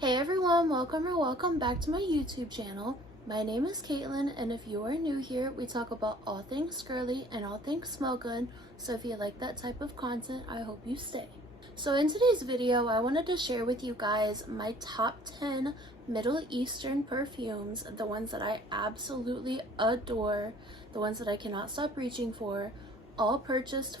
Hey everyone, welcome or welcome back to my YouTube channel. My name is Caitlin, and if you are new here, we talk about all things girly and all things smell good. So if you like that type of content, I hope you stay. So in today's video, I wanted to share with you guys my top 10 Middle Eastern perfumes, the ones that I absolutely adore, the ones that I cannot stop reaching for, all purchased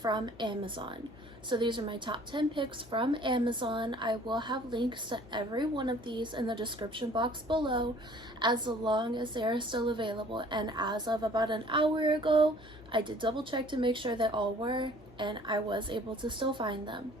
from Amazon. So these are my top 10 picks from Amazon. I will have links to every one of these in the description box below, as long as they are still available. And as of about an hour ago, I did double check to make sure they all were, and I was able to still find them.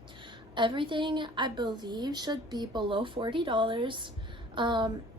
Everything, I believe, should be below $40.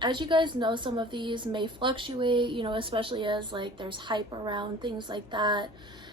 As you guys know, some of these may fluctuate, especially as like there's hype around things like that.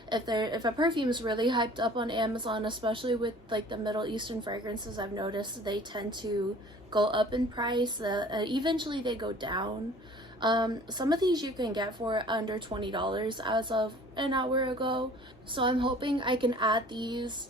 If a perfume is really hyped up on Amazon, especially with like the Middle Eastern fragrances, I've noticed they tend to go up in price. Eventually they go down. Some of these you can get for under $20 as of an hour ago. So I'm hoping I can add these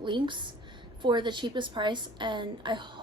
links for the cheapest price, and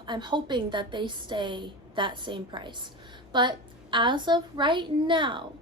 I'm hoping that they stay that same price. But as of right now,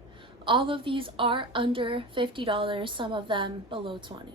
all of these are under $50, some of them below $20.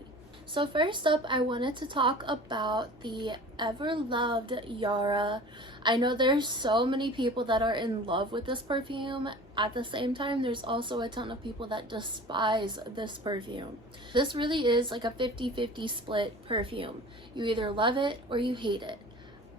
So first up, I wanted to talk about the ever-loved Yara. I know there's so many people that are in love with this perfume. At the same time, there's also a ton of people that despise this perfume. This really is like a 50-50 split perfume. You either love it or you hate it.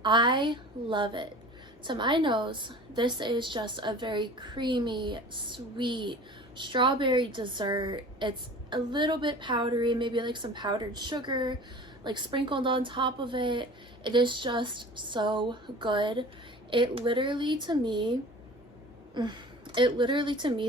I love it. To my nose, this is just a very creamy, sweet, strawberry dessert. It's a little bit powdery, maybe like some powdered sugar like sprinkled on top of it. It is just so good. It literally to me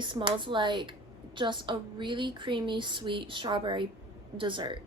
smells like just a really creamy, sweet strawberry dessert.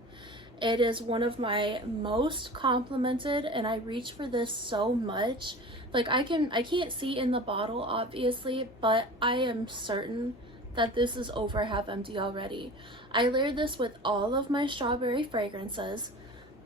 It is one of my most complimented, and I reach for this so much. Like I can't see in the bottle obviously, but I am certain that this is over half empty already. I layered this with all of my strawberry fragrances.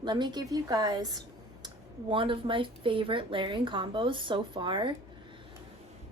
Let me give you guys one of my favorite layering combos so far.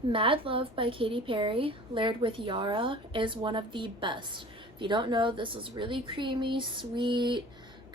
Mad Love by Katy Perry layered with Yara is one of the best. If you don't know, this is really creamy, sweet,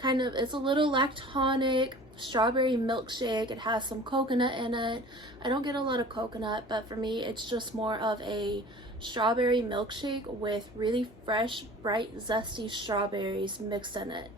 it's a little lactonic, strawberry milkshake. It has some coconut in it. I don't get a lot of coconut, but for me it's just more of a strawberry milkshake with really fresh, bright, zesty strawberries mixed in it.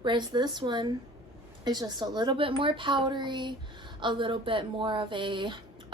Whereas this one is just a little bit more powdery, a little bit more of a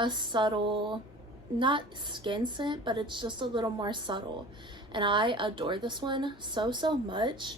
subtle, not skin scent, but it's just a little more subtle. And I adore this one so much.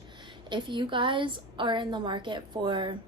If you guys are in the market for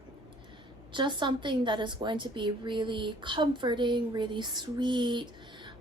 just something that is going to be really comforting, really sweet,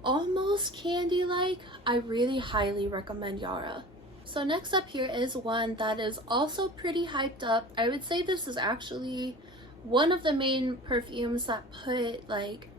almost candy-like, I really highly recommend Yara. So next up here is one that is also pretty hyped up. I would say this is actually one of the main perfumes that put like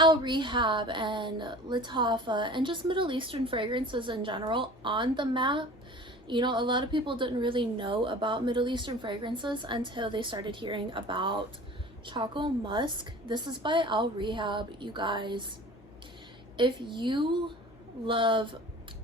Rehab and Latava and just Middle Eastern fragrances in general on the map. A lot of people didn't really know about Middle Eastern fragrances until they started hearing about Choco Musk. This is by Rehab, you guys. If you love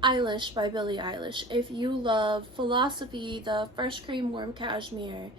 Eilish by Billie Eilish, if you love Philosophy, the Fresh Cream Warm Cashmere,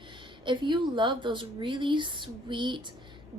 if you love those really sweet,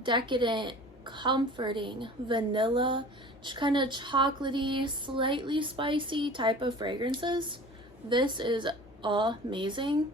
decadent, comforting, vanilla, kind of chocolatey, slightly spicy type of fragrances, this is amazing.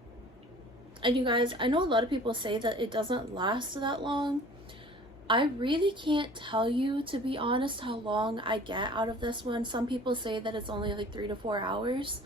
And you guys, I know a lot of people say that it doesn't last that long. I really can't tell you, to be honest, how long I get out of this one. Some people say that it's only like 3 to 4 hours,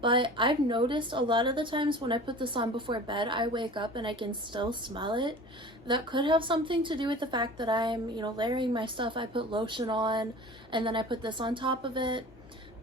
but I've noticed a lot of the times when I put this on before bed, I wake up and I can still smell it. That could have something to do with the fact that I'm, layering my stuff. I put lotion on and then I put this on top of it.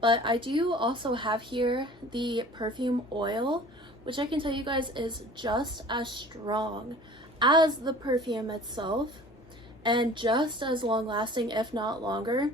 But I do also have here the perfume oil, which I can tell you guys is just as strong as the perfume itself and just as long lasting, if not longer.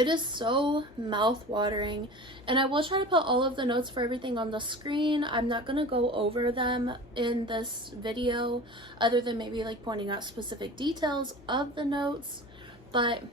It is so mouth-watering, and I will try to put all of the notes for everything on the screen. I'm not going to go over them in this video, other than maybe like pointing out specific details of the notes. But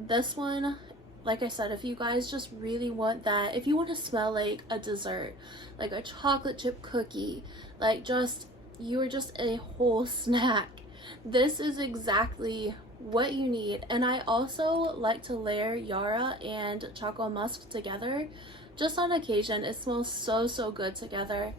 this one, like I said, if you guys just really want that, if you want to smell like a dessert, like a chocolate chip cookie, like just, you are just a whole snack, this is exactly what you need. And I also like to layer Yara and Choco Musk together just on occasion. It smells so good together.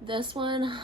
This one,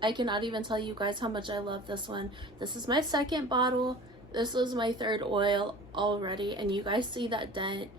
I cannot even tell you guys how much I love this one. This is my second bottle. This was my third oil already, and you guys see that dent.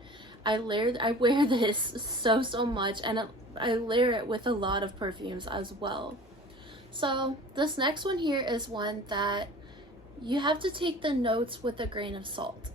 I wear this so much, and I layer it with a lot of perfumes as well. So this next one here is one that you have to take the notes with a grain of salt.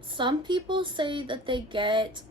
Some people say that they get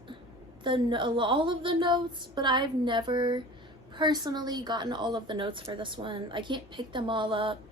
all of the notes, but I've never personally gotten all of the notes for this one. I can't pick them all up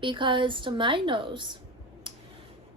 because to my nose,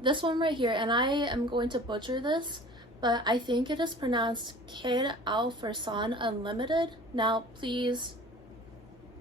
this one right here, and I am going to butcher this, but I think it is pronounced Guerlain Unlimited. Now please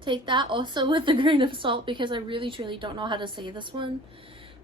take that also with a grain of salt because I really truly don't know how to say this one.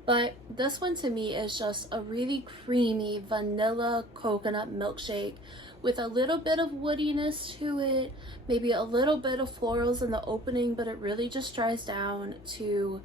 But this one to me is just a really creamy vanilla coconut milkshake with a little bit of woodiness to it, maybe a little bit of florals in the opening, but it really just dries down to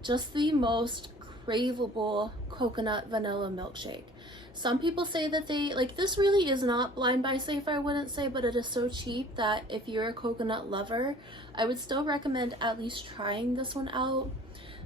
just the most craveable coconut vanilla milkshake. Some people say that they like, this really is not blind buy safe, I wouldn't say, but it is so cheap that if you're a coconut lover, I would still recommend at least trying this one out.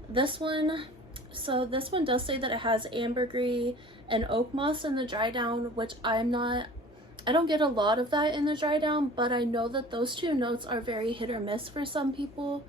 This one, so this one does say that it has ambergris and oak moss in the dry down, which I don't get a lot of that in the dry down, but I know that those two notes are very hit or miss for some people.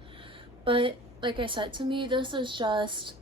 But like I said, to me, this is just,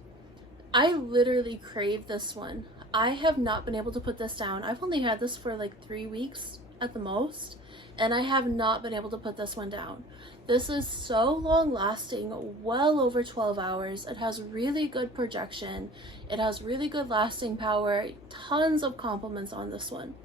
I literally crave this one. I have not been able to put this down. I've only had this for like 3 weeks at the most, and I have not been able to put this one down. This is so long lasting, well over 12 hours. It has really good projection. It has really good lasting power. Tons of compliments on this one.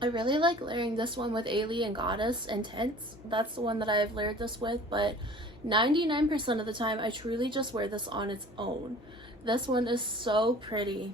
I really like layering this one with Alien Goddess Intense. That's the one that I've layered this with, but 99% of the time I truly just wear this on its own. This one is so pretty.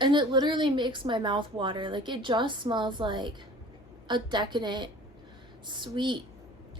And it literally makes my mouth water. Like, it just smells like a decadent, sweet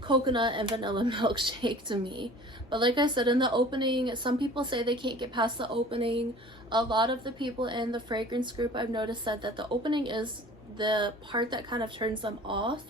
coconut and vanilla milkshake to me. But like I said in the opening, some people say they can't get past the opening. A lot of the people in the fragrance group I've noticed said that the opening is the part that kind of turns them off.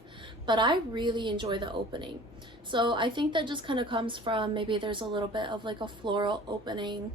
But I really enjoy the opening. So I think that just kind of comes from maybe there's a little bit of like a floral opening,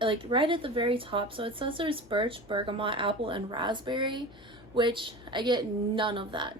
like right at the very top. So it says there's birch, bergamot, apple, and raspberry, which I get none of that.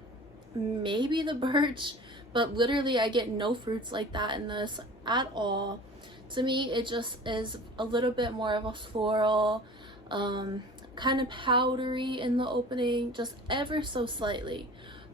Maybe the birch, but literally I get no fruits like that in this at all. To me, it just is a little bit more of a floral, kind of powdery in the opening, just ever so slightly.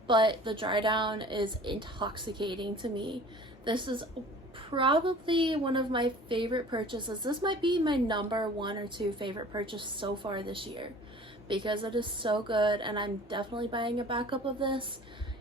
But the dry down is intoxicating to me. This is probably one of my favorite purchases. This might be my number 1 or 2 favorite purchase so far this year because it is so good, and I'm definitely buying a backup of this.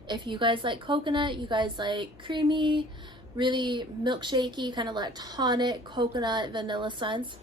If you guys like coconut, you guys like creamy, really milkshakey, kind of like tonic coconut vanilla scents,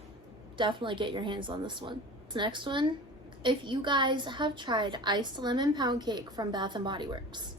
definitely get your hands on this one. This next one, if you guys have tried iced lemon pound cake from Bath and Body Works,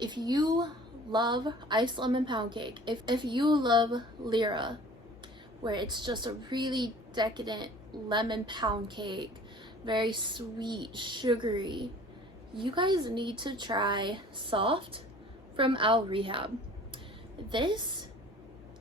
if you love iced lemon pound cake, if you love Yara, where it's just a really decadent lemon pound cake, very sweet, sugary, you guys need to try Soft from Rehab. This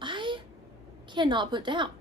I cannot put down.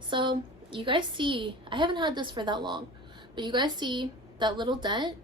So you guys see, I haven't had this for that long, but you guys see that little dent?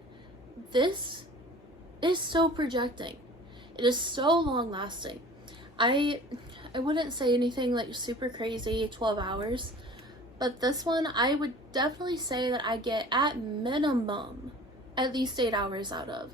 This is so projecting. It is so long lasting. I wouldn't say anything like super crazy 12 hours, but this one I would definitely say that I get at minimum at least 8 hours out of.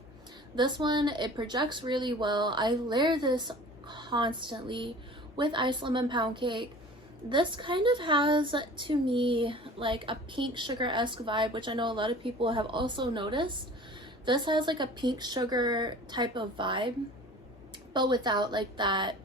This one, it projects really well. I layer this constantly with iced lemon pound cake. This kind of has, to me, like a pink sugar-esque vibe, which I know a lot of people have also noticed. This has like a pink sugar type of vibe, but without like that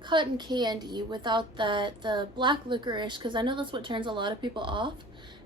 cotton candy, without the black licorice, because I know that's what turns a lot of people off.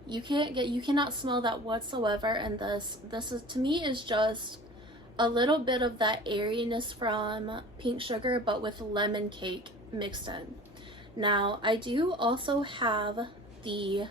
You cannot smell that whatsoever. And this is, to me, is just a little bit of that airiness from pink sugar, but with lemon cake mixed in. Now, I do also have the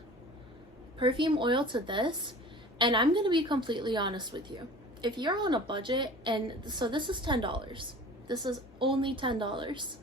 perfume oil to this, and I'm going to be completely honest with you. If you're on a budget, and so this is $10. This is only $10.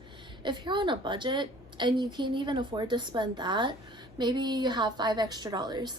If you're on a budget and you can't even afford to spend that, maybe you have $5 extra.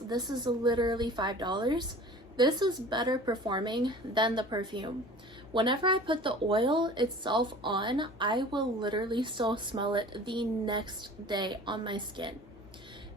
This is literally $5. This is better performing than the perfume. Whenever I put the oil itself on, I will literally still smell it the next day on my skin.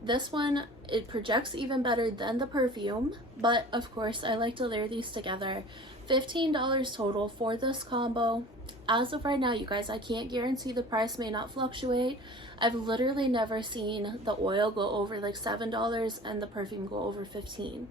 This one, it projects even better than the perfume, but of course I like to layer these together. $15 total for this combo. As of right now, you guys, I can't guarantee, the price may not fluctuate. I've literally never seen the oil go over like $7 and the perfume go over $15.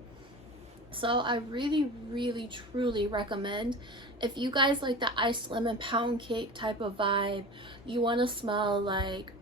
So I really, really, truly recommend, if you guys like the iced lemon pound cake type of vibe, you want to smell like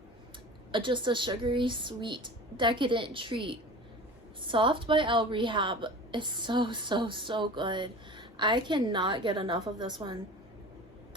just a sugary, sweet, decadent treat, Soft by Rehab is so, so, so good. I cannot get enough of this one.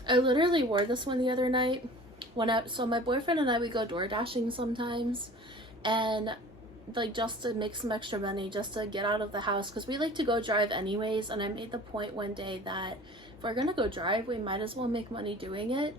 I literally wore this one the other night so my boyfriend and I, we go door dashing sometimes, and like just to make some extra money, just to get out of the house, because we like to go drive anyways. And I made the point one day that if we're gonna go drive, we might as well make money doing it.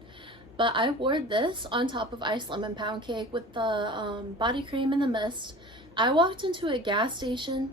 But I wore this on top of iced lemon pound cake with the body cream and the mist. I walked into a gas station.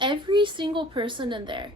Every single person in there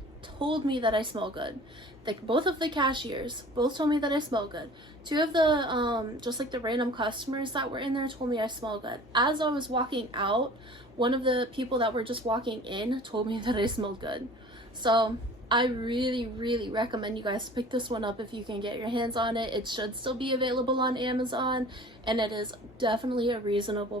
told me that I smell good. Like, both of the cashiers both told me that I smell good. Two of the just like the random customers that were in there told me I smell good. As I was walking out, one of the people that were just walking in told me that I smelled good. So I really, really recommend you guys pick this one up if you can get your hands on it. It should still be available on Amazon, and it is definitely a reasonable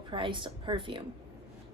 priced perfume.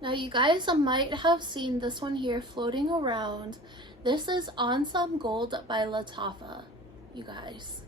Now, you guys might have seen this one here floating around. This is On Some Gold by Latava, you guys.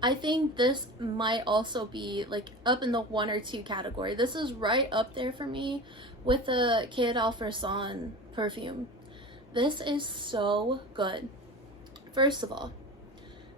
I think this might also be like up in the 1 or 2 category. This is right up there for me with the Kid Alfreson perfume. This is so good. First of all,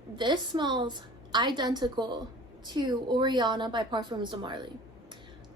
this smells identical to Oriana by Parfums de Marly.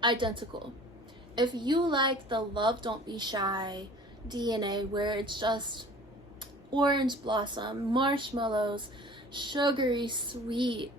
Identical. If you like the Love Don't Be Shy DNA, where it's just orange blossom, marshmallows, sugary sweet,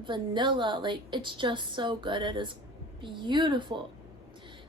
vanilla, like, it's just so good. It is beautiful.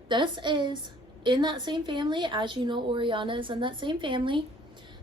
This is in that same family. As you know, Oriana is in that same family.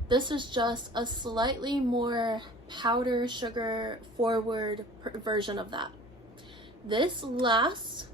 This is just a slightly more powder sugar forward version of that. This lasts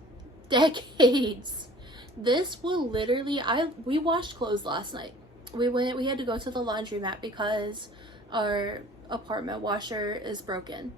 decades. This will literally, we washed clothes last night. We had to go to the laundromat because our apartment washer is broken.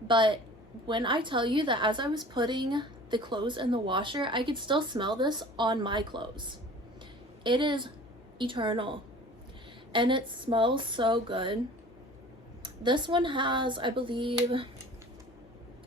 But when I tell you that as I was putting the clothes in the washer, I could still smell this on my clothes. It is eternal, and it smells so good. This one has, I believe,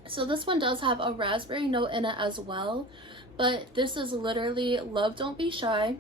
so this one does have a raspberry note in it as well, but this is literally Love Don't Be Shy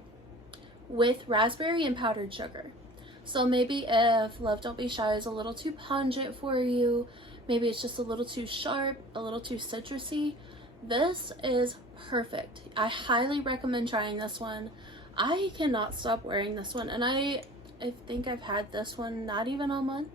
with raspberry and powdered sugar. So maybe if Love Don't Be Shy is a little too pungent for you, maybe it's just a little too sharp, a little too citrusy, this is perfect. I highly recommend trying this one. I cannot stop wearing this one, and I think I've had this one not even a month,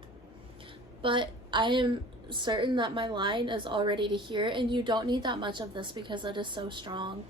but I am certain that my line is all ready to hear, and you don't need that much of this because it is so strong.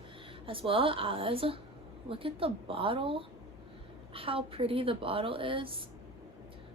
As well as, look at the bottle, how pretty the bottle is.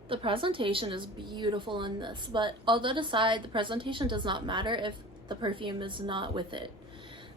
The presentation is beautiful in this, but all that aside, the presentation does not matter if the perfume is not with it.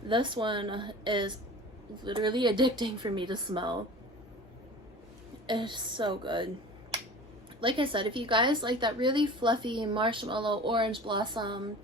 This one is literally addicting for me to smell. It's so good. Like I said, if you guys like that really fluffy marshmallow orange blossom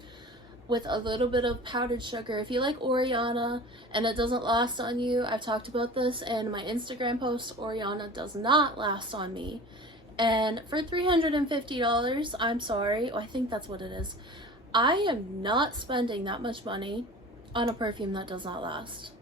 with a little bit of powdered sugar. If you like Oriana and it doesn't last on you, I've talked about this in my Instagram post, Oriana does not last on me. And for $350, I'm sorry, I think that's what it is, I am not spending that much money on a perfume that does not last.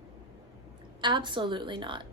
Absolutely not.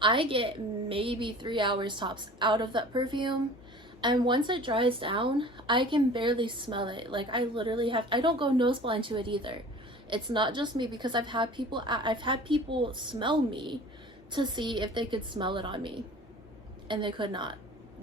I get maybe 3 hours tops out of that perfume, and once it dries down, I can barely smell it. Like, I literally have, I don't go nose blind to it either. It's not just me, because I've had people smell me to see if they could smell it on me, and they could not.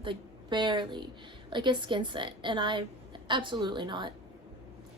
Like, barely. Like a skin scent, and I absolutely not.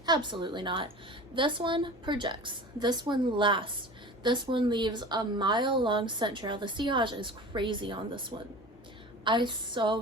Absolutely not. This one projects. This one lasts. This one leaves a mile-long scent trail. The sillage is crazy on this one. I so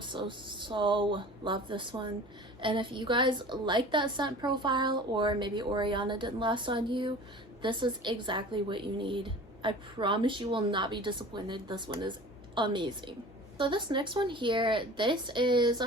love this one. And if you guys like that scent profile, or maybe Oriana didn't last on you, this is exactly what you need. I promise you will not be disappointed. This one is amazing. So this next one here, this is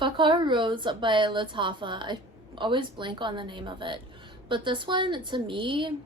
Fakar Rose by Latava. I always blank on the name of it. But this one, to me,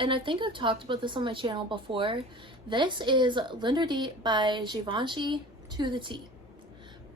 and I think I've talked about this on my channel before, this is L'Interdit by Givenchy to the T.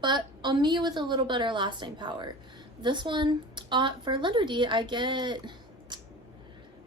But on me with a little better lasting power. This one, for L'Interdit, I get,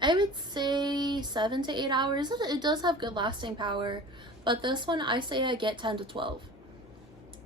I would say 7 to 8 hours. It does have good lasting power. But this one, I say I get 10 to 12.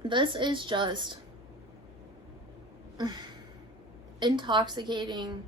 This is just intoxicating.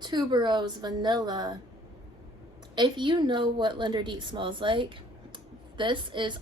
Tuberose, vanilla. If you know what L'Interdit smells like, this is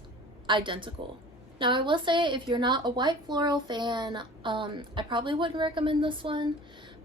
identical. Now, I will say, if you're not a white floral fan, I probably wouldn't recommend this one,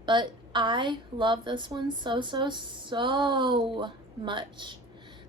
but I love this one so much.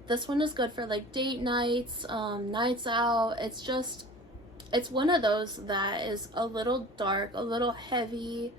This one is good for like date nights, nights out. It's one of those that is a little dark, a little heavy,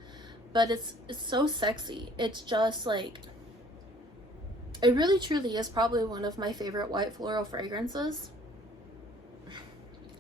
but it's so sexy. It's just like, it really truly is probably one of my favorite white floral fragrances.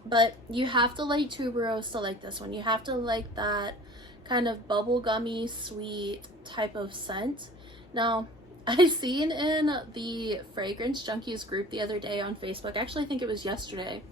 But you have to like tuberose to like this one. You have to like that kind of bubblegummy sweet type of scent. Now, I seen in the Fragrance Junkies group the other day on Facebook, actually I think it was yesterday,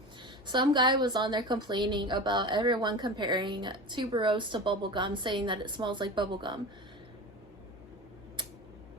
some guy was on there complaining about everyone comparing tuberose to bubblegum, saying that it smells like bubblegum.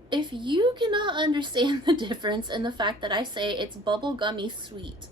If you cannot understand the difference in the fact that I say it's bubblegummy sweet,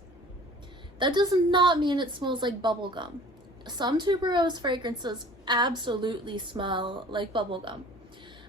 that does not mean it smells like bubblegum. Some tuberose fragrances absolutely smell like bubblegum,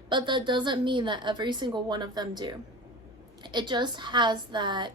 but that doesn't mean that every single one of them do. It just has that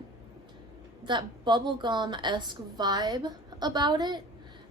bubblegum-esque vibe about it,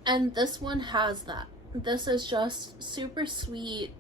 and this one has that. This is just super sweet,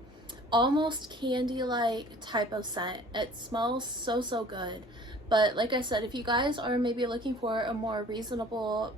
almost candy-like type of scent. It smells so good. But like I said, if you guys are maybe looking for a more reasonably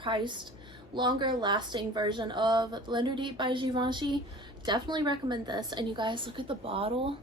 priced, longer lasting version of L'Interdit by Givenchy, definitely recommend this. And you guys, look at the bottle.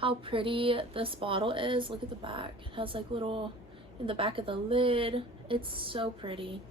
How pretty this bottle is. Look at the back. It has like little, in the back of the lid. It's so pretty.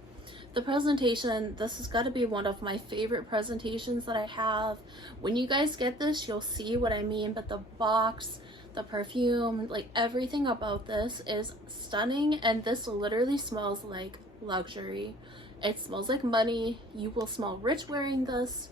The presentation, this has got to be one of my favorite presentations that I have. When you guys get this, you'll see what I mean. But the box, the perfume, like everything about this is stunning, and this literally smells like luxury. It smells like money. You will smell rich wearing this.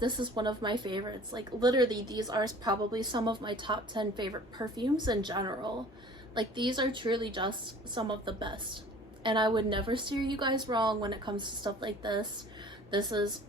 This is one of my favorites. Like, literally, these are probably some of my top 10 favorite perfumes in general. Like, these are truly just some of the best. And I would never steer you guys wrong when it comes to stuff like this. This is,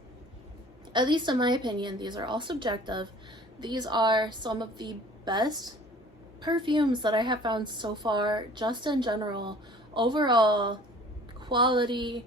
at least in my opinion, these are all subjective. These are some of the best perfumes that I have found so far, just in general. Overall, quality,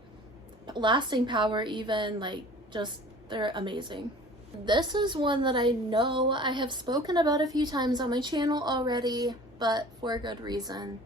lasting power even, like, just, they're amazing. This is one that I know I have spoken about a few times on my channel already, but for a good reason.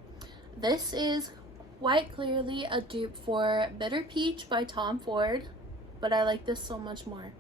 This is quite clearly a dupe for Bitter Peach by Tom Ford, but I like this so much more.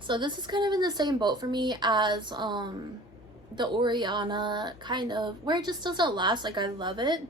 So this is kind of in the same boat for me as the Oriana, kind of, where it just doesn't last. Like, I love it,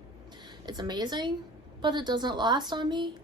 it's amazing, but it doesn't last on me.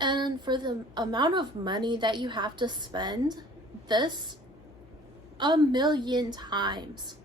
And for the amount of money that you have to spend, this a million times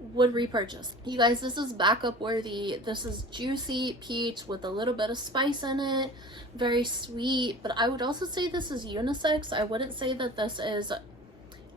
would repurchase. You guys, this is backup worthy. This is juicy peach with a little bit of spice in it, very sweet, but I would also say this is unisex. I wouldn't say that this is,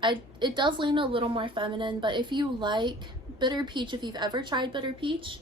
it does lean a little more feminine, but if you like bitter peach, if you've ever tried bitter peach,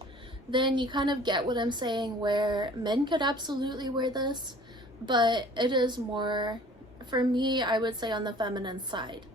then you kind of get what I'm saying, where men could absolutely wear this, but it is more, for me, I would say on the feminine side.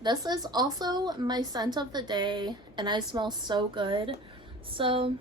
This is also my scent of the day, and I smell so good. So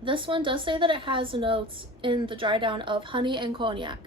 this one does say that it has notes in the dry down of honey and cognac.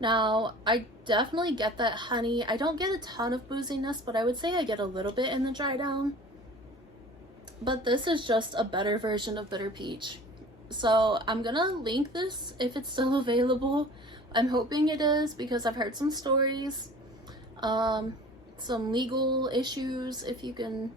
Now, I definitely get that honey. I don't get a ton of booziness, but I would say I get a little bit in the dry down. But this is just a better version of bitter peach. So I'm gonna link this if it's still available. I'm hoping it is, because I've heard some stories. Some legal issues, if you can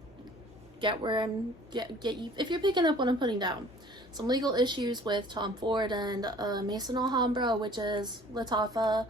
get where I'm get you, if you're picking up what I'm putting down. Some legal issues with Tom Ford and Maison Alhambra, which is Latava.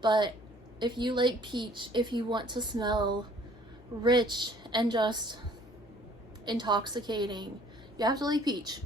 But if you like peach, if you want to smell rich and just intoxicating, you have to like peach.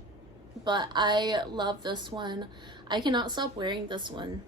But I love this one. I cannot stop wearing this one.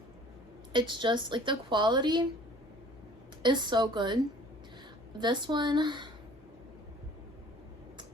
It's just like the quality is so good. This one,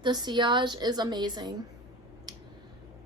the sillage is amazing.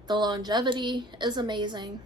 The longevity is amazing.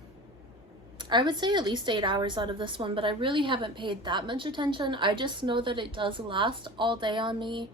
I would say at least 8 hours out of this one, but I really haven't paid that much attention. I just know that it does last all day on me.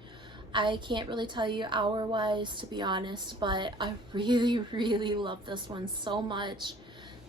I can't really tell you hour-wise, to be honest, but I really, really love this one so much.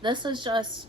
This is just,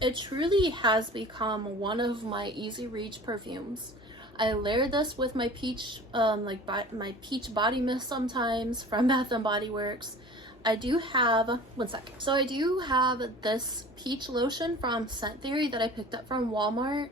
it truly has become one of my easy reach perfumes. I layer this with my peach, my peach body mist sometimes from Bath & Body Works. I do have, one second. So I do have this peach lotion from Scent Theory that I picked up from Walmart.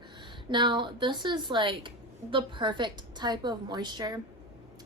Now, this is like the perfect type of moisture.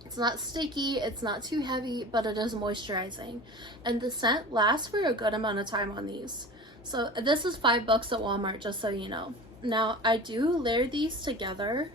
It's not sticky, it's not too heavy, but it is moisturizing. And the scent lasts for a good amount of time on these. So this is $5 at Walmart, just so you know. Now, I do layer these together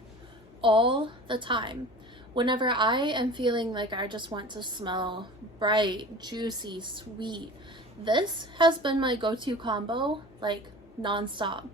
all the time. Whenever I am feeling like I just want to smell bright, juicy, sweet, this has been my go-to combo, like non-stop.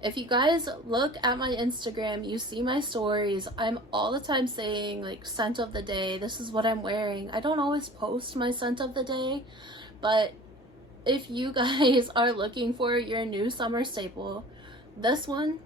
If you guys look at my Instagram, you see my stories, I'm all the time saying like scent of the day, this is what I'm wearing. I don't always post my scent of the day, but if you guys are looking for your new summer staple, this one,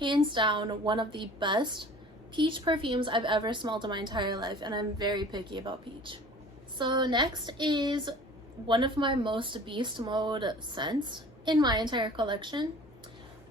hands down, one of the best peach perfumes I've ever smelled in my entire life, and I'm very picky about peach. So next is one of my most beast mode scents in my entire collection.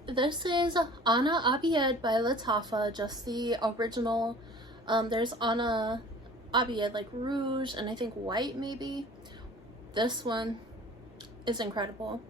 This is Anna Abiad by Latava, just the original. There's Anna Abiad like rouge and I think white maybe. This one is incredible.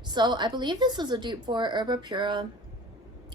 So I believe this is a dupe for Herba Pura,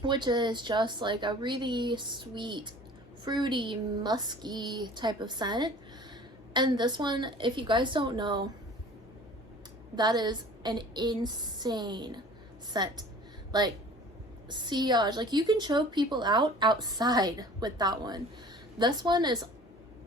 which is just like a really sweet, fruity, musky type of scent. And this one, if you guys don't know, that is an insane scent. Like sillage, like you can choke people out outside with that one. This one is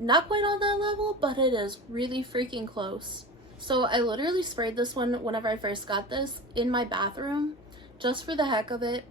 not quite on that level, but it is really freaking close. So I literally sprayed this one whenever I first got this in my bathroom, just for the heck of it.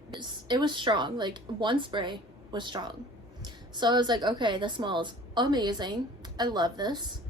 It was strong, like one spray was strong. So I was like, okay, this smells amazing. I love this.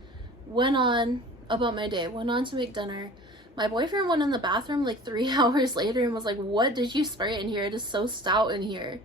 Went on about my day, went on to make dinner. My boyfriend went in the bathroom like 3 hours later and was like, what did you spray in here? It is so stout in here.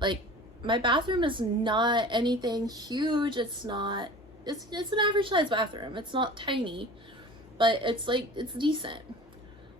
Like, my bathroom is not anything huge. It's not, it's an average size bathroom. It's not tiny, but it's like, it's decent.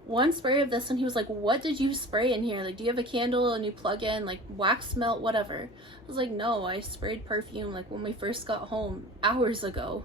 One spray of this and he was like, what did you spray in here? Like, do you have a candle and you plug in like wax melt, whatever? I was like, no, I sprayed perfume like when we first got home hours ago.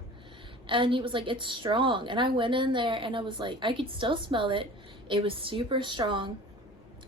And he was like, it's strong. And I went in there and I was like, I could still smell it. It was super strong.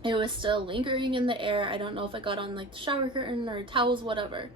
It was still lingering in the air. I don't know if I got on like the shower curtain or towels, whatever.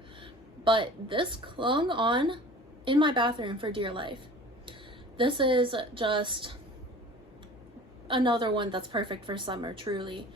But this clung on in my bathroom for dear life. This is just another one that's perfect for summer, truly.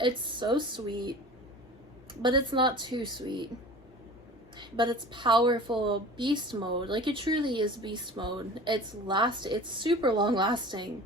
It's so sweet, but it's not too sweet. but it's powerful beast mode. Like, it truly is beast mode. It's super long lasting,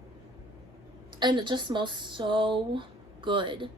and it just smells so good.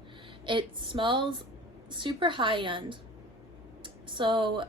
It smells super high end. So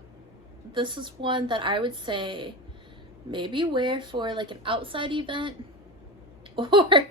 this is one that I would say maybe wear for like an outside event, or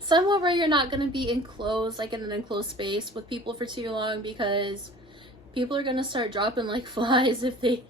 somewhere where you're not going to be enclosed, like in an enclosed space with people for too long, because people are going to start dropping like flies if they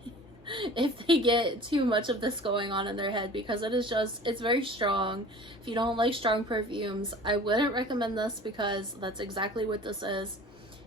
get too much of this going on in their head, because it's very strong. If you don't like strong perfumes, I wouldn't recommend this, because that's exactly what this is.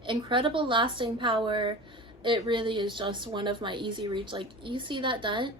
Incredible lasting power. It really is just one of my easy reach. Like, you see that dent?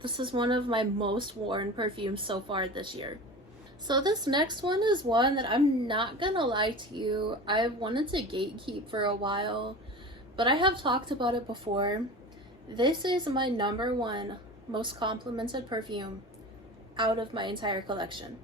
This is one of my most worn perfumes so far this year. So this next one is one that I'm not gonna lie to you, I've wanted to gatekeep for a while, but I have talked about it before. This is my number one most complimented perfume out of my entire collection.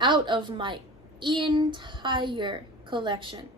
Out of my entire collection.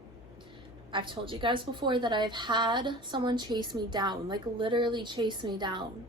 I've told you guys before that I've had someone chase me down, like literally chase me down,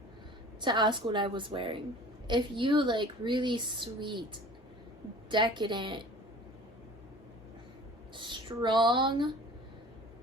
to ask what I was wearing. If you like really sweet, decadent, strong,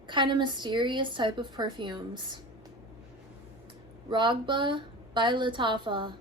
kind of mysterious type of perfumes, Rehab by Latava,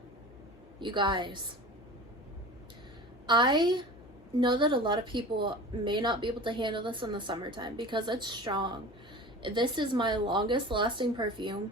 you guys. I know that a lot of people may not be able to handle this in the summertime because it's strong. This is my longest lasting perfume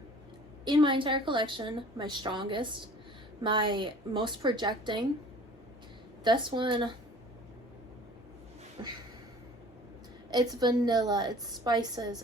in my entire collection, my strongest, my most projecting. This one, it's vanilla, it's spices,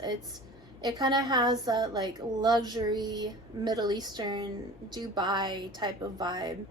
it kind of has that like luxury Middle Eastern Dubai type of vibe.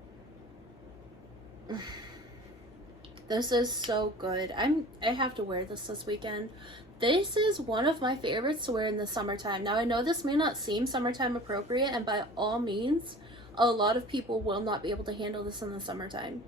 This is so good. I have to wear this weekend. This is one of my favorites to wear in the summertime. Now, I know this may not seem summertime appropriate, and by all means, a lot of people will not be able to handle this in the summertime.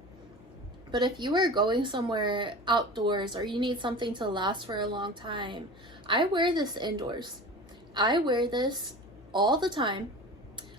But if you are going somewhere outdoors, or you need something to last for a long time, I wear this indoors. I wear this all the time.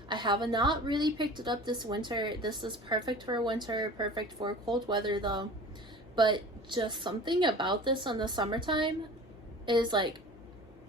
I have not really picked it up this winter. This is perfect for winter, perfect for cold weather though. But just something about this in the summertime is like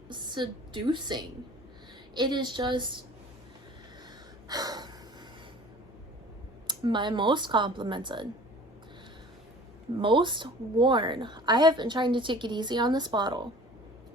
seducing. It is just my most complimented, most worn. I have been trying to take it easy on this bottle,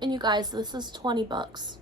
and you guys, this is 20 bucks.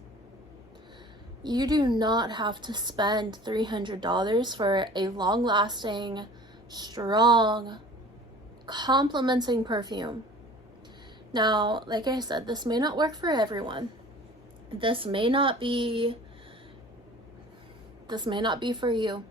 You do not have to spend $300 for a long-lasting, strong, complimenting perfume. Now, like I said, this may not work for everyone. This may not be for you.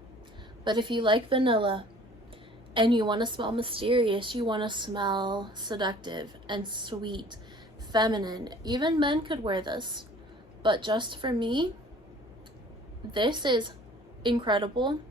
But if you like vanilla and you want to smell mysterious, you want to smell seductive and sweet, feminine, even men could wear this. But just for me, this is incredible.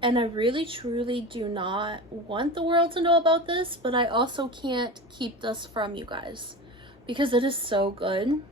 And I really truly do not want the world to know about this, but I also can't keep this from you guys because it is so good.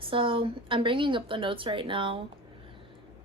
So I'm bringing up the notes right now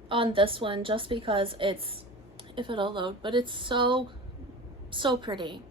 on this one just because it's, if it'll load, but it's so pretty.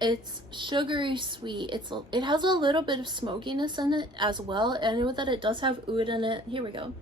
It's sugary sweet. It has a little bit of smokiness in it as well. I know that it does have oud in it. Here we go.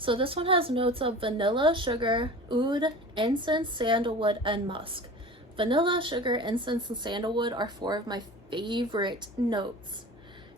So this one has notes of vanilla, sugar, oud, incense, sandalwood, and musk. Vanilla, sugar, incense, and sandalwood are 4 of my favorite notes.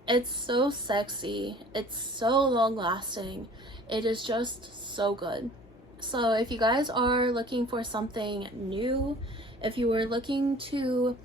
It's so sexy. It's so long lasting. It is just so good. So if you guys are looking for something new, if you were looking to,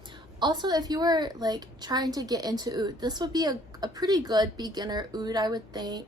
also if you were like trying to get into oud, this would be a pretty good beginner oud, I would think.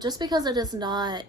Just because it is not,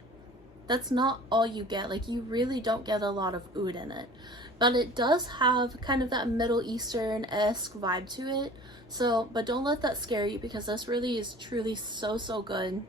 that's not all you get. Like, you really don't get a lot of oud in it, but it does have kind of that Middle Eastern-esque vibe to it. So, but don't let that scare you, because this really is truly so good.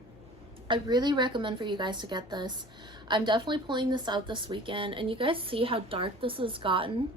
I really recommend for you guys to get this. I'm definitely pulling this out this weekend, and you guys see how dark this has gotten.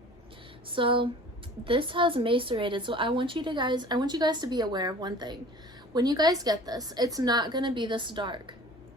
So this has macerated. So I want you guys to be aware of one thing. When you guys get this, it's not going to be this dark.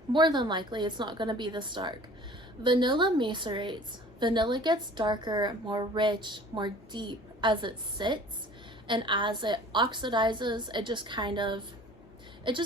more than likely it's not going to be this dark. Vanilla macerates. Vanilla gets darker, more rich, more deep as it sits, and as it oxidizes, it just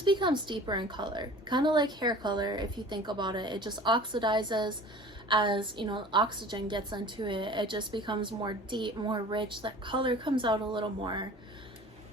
becomes deeper in color. Kind of like hair color, if you think about it. It just oxidizes as, you know, oxygen gets into it. It just becomes more deep, more rich. That color comes out a little more.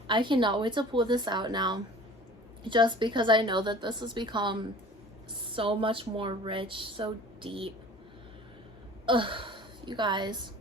I cannot wait to pull this out now, just because I know that this has become so much more rich, so deep. Ugh, you guys,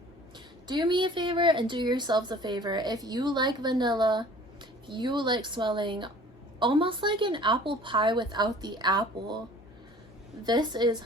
do me a favor and do yourselves a favor. If you like vanilla, if you like smelling almost like an apple pie without the apple, this is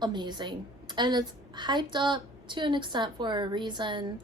amazing. And it's hyped up to an extent for a reason.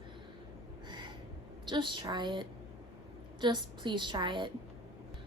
Just try it. Just please try it.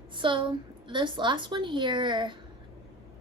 So this last one here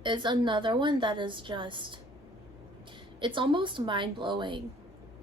is another one that is just, it's almost mind-blowing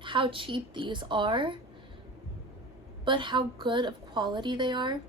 how cheap these are, but how good of quality they are.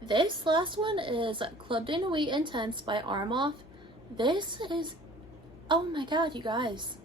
This last one is Club de Nuit Intense by Armoff. This is, oh my god, you guys.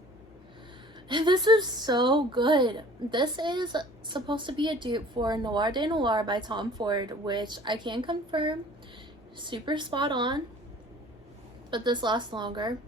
This is so good. This is supposed to be a dupe for Noir de Noir by Tom Ford, which I can confirm, super spot on, but this lasts longer.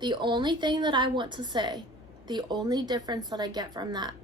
The only thing that I want to say, the only difference that I get from that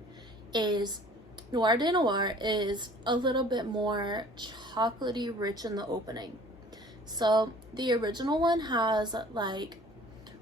is Noir de Noir is a little bit more chocolatey rich in the opening. So the original one has like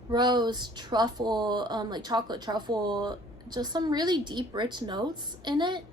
rose, truffle, like chocolate truffle, just some really deep rich notes in it.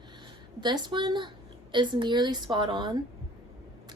This one is nearly spot on.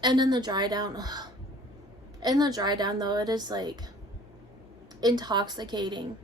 And in the dry down though, it is like intoxicating.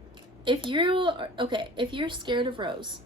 If you're scared of rose,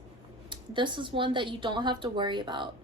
this is one that you don't have to worry about,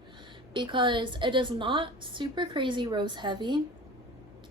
because it is not super crazy rose heavy,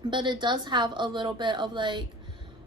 but it does have a little bit of like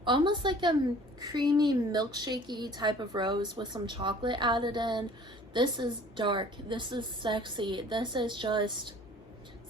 almost like a creamy milkshakey type of rose with some chocolate added in. This is dark, this is sexy, this is just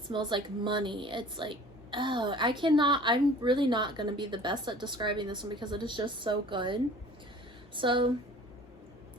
smells like money. It's like, oh, I'm really not gonna be the best at describing this one because it is just so good. So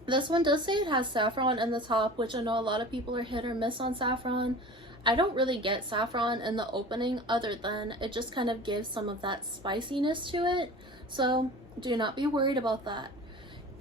this one does say it has saffron in the top, which I know a lot of people are hit or miss on saffron. I don't really get saffron in the opening, other than it just kind of gives some of that spiciness to it. So do not be worried about that.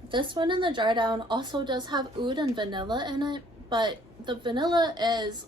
This one in the dry down also does have oud and vanilla in it, but the vanilla is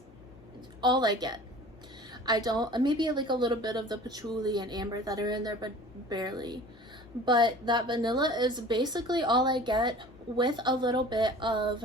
all I get. I don't, maybe like a little bit of the patchouli and amber that are in there, but barely. But that vanilla is basically all I get, with a little bit of,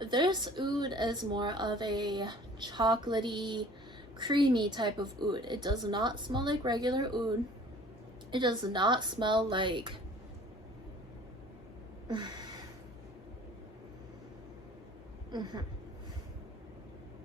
this oud is more of a chocolatey, creamy type of oud. It does not smell like regular oud. It does not smell like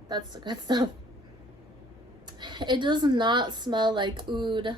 that's the good stuff. It does not smell like oud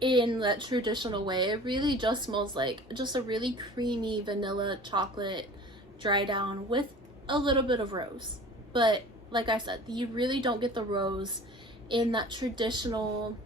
in that traditional way. It really just smells like just a really creamy vanilla chocolate dry down with a little bit of rose. But like I said, you really don't get the rose in that traditional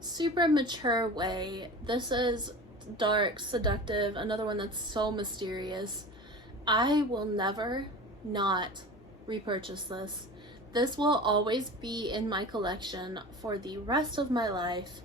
super mature way. This is dark, seductive, another one that's so mysterious. I will never not repurchase this. This will always be in my collection for the rest of my life.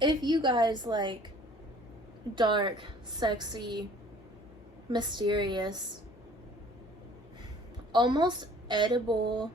If you guys like dark, sexy, mysterious, almost edible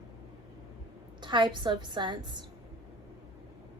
types of scents,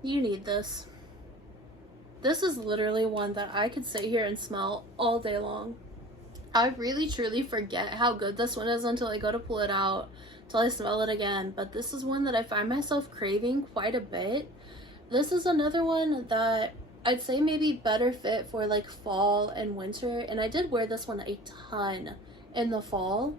you need this. This is literally one that I could sit here and smell all day long. I really truly forget how good this one is until I go to pull it out, till I smell it again. But this is one that I find myself craving quite a bit. This is another one that I'd say maybe better fit for like fall and winter, and I did wear this one a ton in the fall,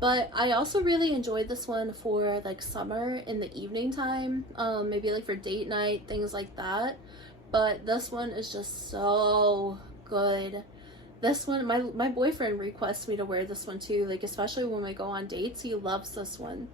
but I also really enjoyed this one for like summer in the evening time, maybe like for date night, things like that. But this one is just so good. This one, my boyfriend requests me to wear this one too, like especially when we go on dates. He loves this one.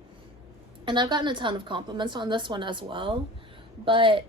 And I've gotten a ton of compliments on this one as well, but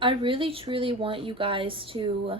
I really truly want you guys to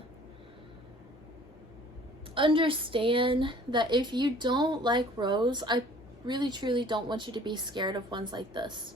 understand that if you don't like rose, I really truly don't want you to be scared of ones like this,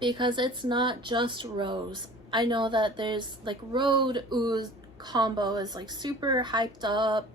because it's not just rose. I know that there's like Rhode Oud combo is like super hyped up,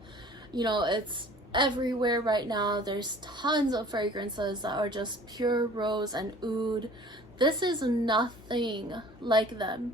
you know, it's everywhere right now. There's tons of fragrances that are just pure rose and oud. This is nothing like them.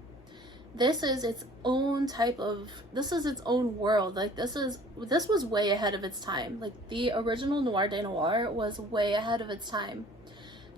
This is its own type of, this is its own world. Like this was way ahead of its time. Like the original Noir de Noir was way ahead of its time.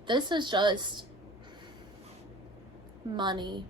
This is just money.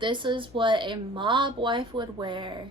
This is what a mob wife would wear,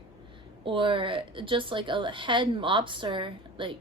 or just like a head mobster. Like,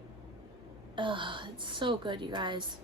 it's so good, you guys.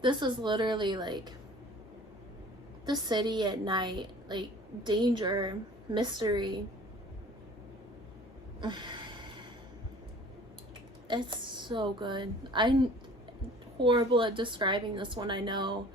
This is literally like the city at night, like danger, mystery. It's so good. I'm horrible at describing this one, I know,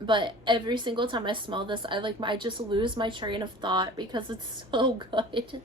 but every single time I smell this, I just lose my train of thought because it's so good.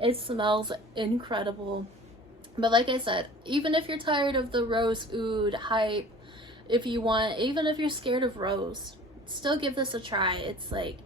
It smells incredible. But like I said, even if you're tired of the rose oud hype, even if you're scared of rose, still give this a try. It's like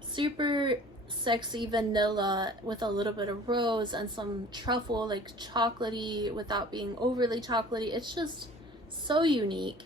super sexy vanilla with a little bit of rose and some truffle, like chocolatey without being overly chocolatey. It's just so unique.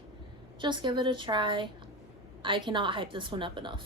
Just give it a try. I cannot hype this one up enough.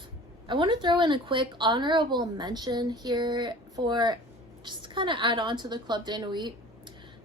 I want to throw in a quick honorable mention here for just to kind of add on to the Club de Nuit.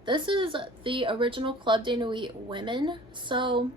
This is the original Club de Nuit women. So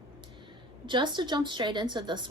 just to jump straight into this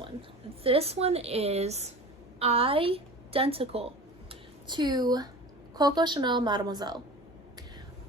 one is identical to Coco Chanel Mademoiselle.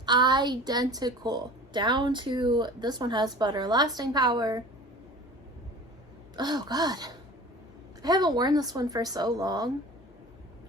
Identical, down to, this one has better lasting power. Oh god, I haven't worn this one for so long.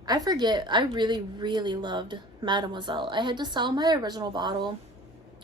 I forget. I really loved Mademoiselle. I had to sell my original bottle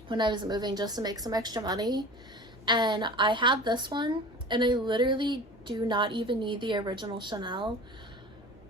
when I was moving just to make some extra money, and I had this one, and I literally do not even need the original Chanel.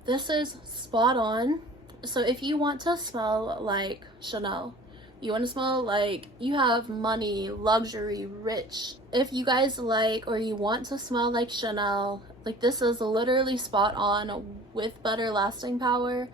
This is spot on. So if you want to smell like Chanel, you want to smell like you have money, luxury, rich, if you guys like, or you want to smell like Chanel, like this is literally spot on, with better lasting power,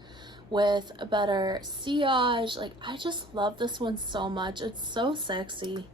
with better sillage. Like I just love this one so much. It's so sexy.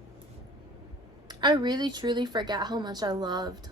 I really truly forget how much I loved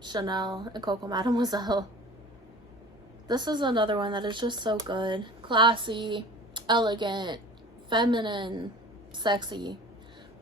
Chanel and Coco Mademoiselle. This is another one that is just so good. Classy, elegant, feminine, sexy.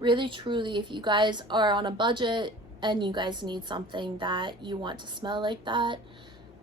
Really truly, if you guys are on a budget and you guys need something that you want to smell like that,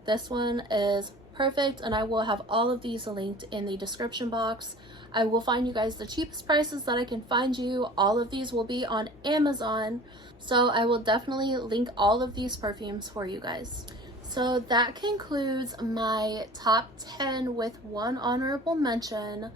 this one is perfect. And I will have all of these linked in the description box. I will find you guys the cheapest prices that I can find you. All of these will be on Amazon, so I will definitely link all of these perfumes for you guys. So that concludes my top 10 with one honorable mention.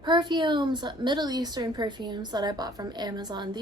Perfumes, Middle Eastern perfumes that I bought from Amazon.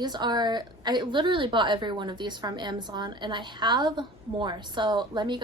I literally bought every one of these from Amazon, and I have more. So let me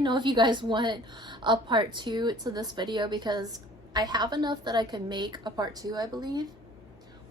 know if you guys want a part 2 to this video, because I have enough that I could make a part 2, I believe.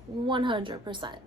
100%.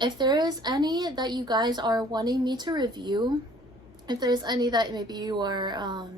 If there is any that you guys are wanting me to review, if there's any that maybe you are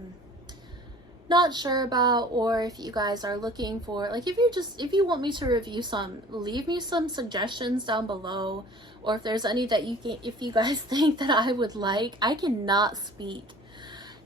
not sure about, or if you guys are looking for, like, if you want me to review some, leave me some suggestions down below. Or if there's any that if you guys think that I would like, I cannot speak.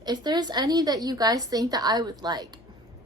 If there's any that you guys think that I would like,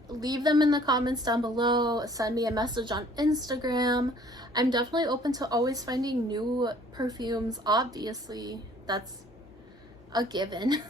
leave them in the comments down below. Send me a message on Instagram. I'm definitely open to always finding new perfumes. Obviously, that's a given.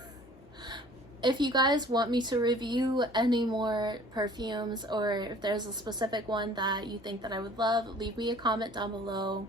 If you guys want me to review any more perfumes, or if there's a specific one that you think that I would love, leave me a comment down below.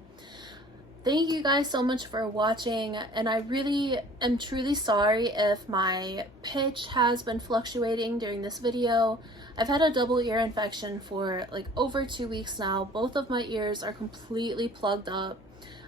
Thank you guys so much for watching, and I really am truly sorry if my pitch has been fluctuating during this video. I've had a double ear infection for like over 2 weeks now. Both of my ears are completely plugged up.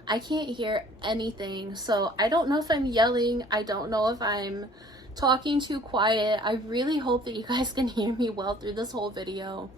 I can't hear anything. So I don't know if I'm yelling. I don't know if I'm talking too quiet. I really hope that you guys can hear me well through this whole video.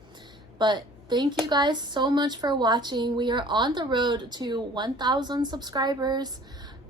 But thank you guys so much for watching. We are on the road to 1,000 subscribers.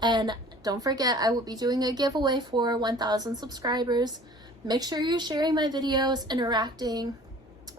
And don't forget, I will be doing a giveaway for 1,000 subscribers. Make sure you're sharing my videos, interacting.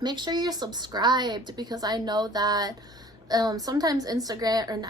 Make sure you're subscribed, because I know that sometimes apparently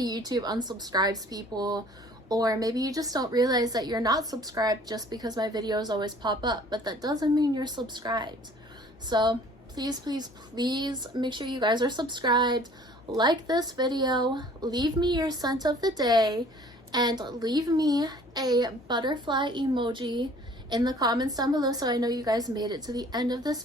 YouTube unsubscribes people, or maybe you just don't realize that you're not subscribed just because my videos always pop up, but that doesn't mean you're subscribed. So please, please, please make sure you guys are subscribed. Like this video, leave me your scent of the day, and leave me a butterfly emoji in the comments down below so I know you guys made it to the end of this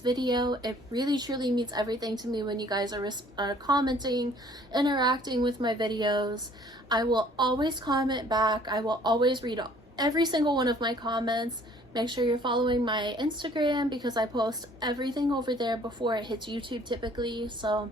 video. It really truly means everything to me when you guys are commenting, interacting with my videos. I will always comment back. I will always read every single one of my comments. Make sure you're following my Instagram, because I post everything over there before it hits YouTube typically. So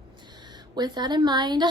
with that in mind,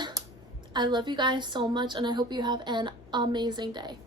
I love you guys so much, and I hope you have an amazing day.